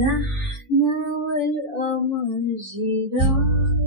نحن والقمر جيران،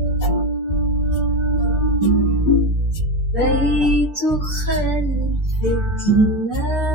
بيت خلف تلالنا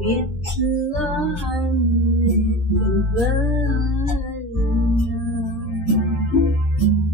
بيطلع من قبالنا،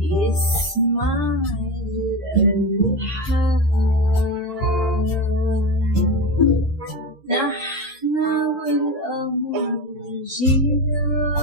يسمع الألحان. نحن والقمر جيران،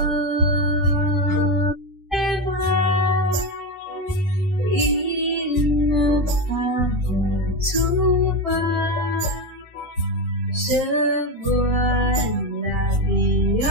جبوا العبيون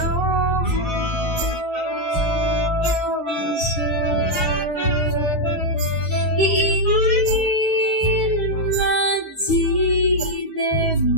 المدينة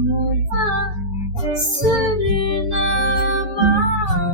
مضى صرنا معا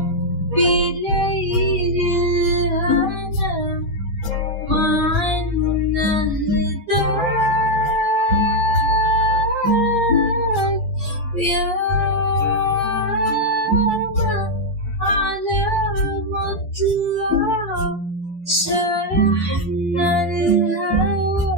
بليل الهنا مع النهدات يا على مطلع شرحنا الهوى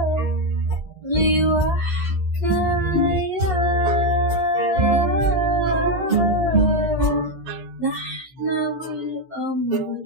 غيوة حكايات. نحن والقمر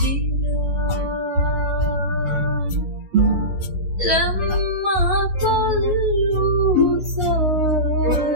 جيران، لما طلوا ثارنا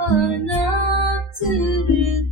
عقناطر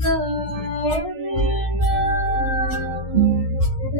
دارنا،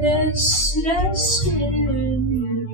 رشرش النجوم،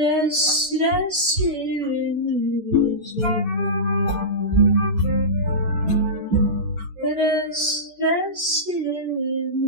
رشرش النجوم، رشرش النجوم.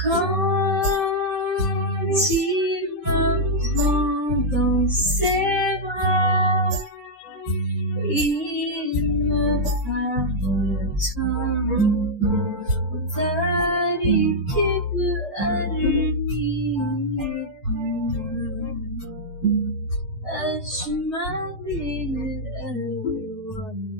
Quand il m'apprend dans ses bras, il me parle tant وتارك بقلبي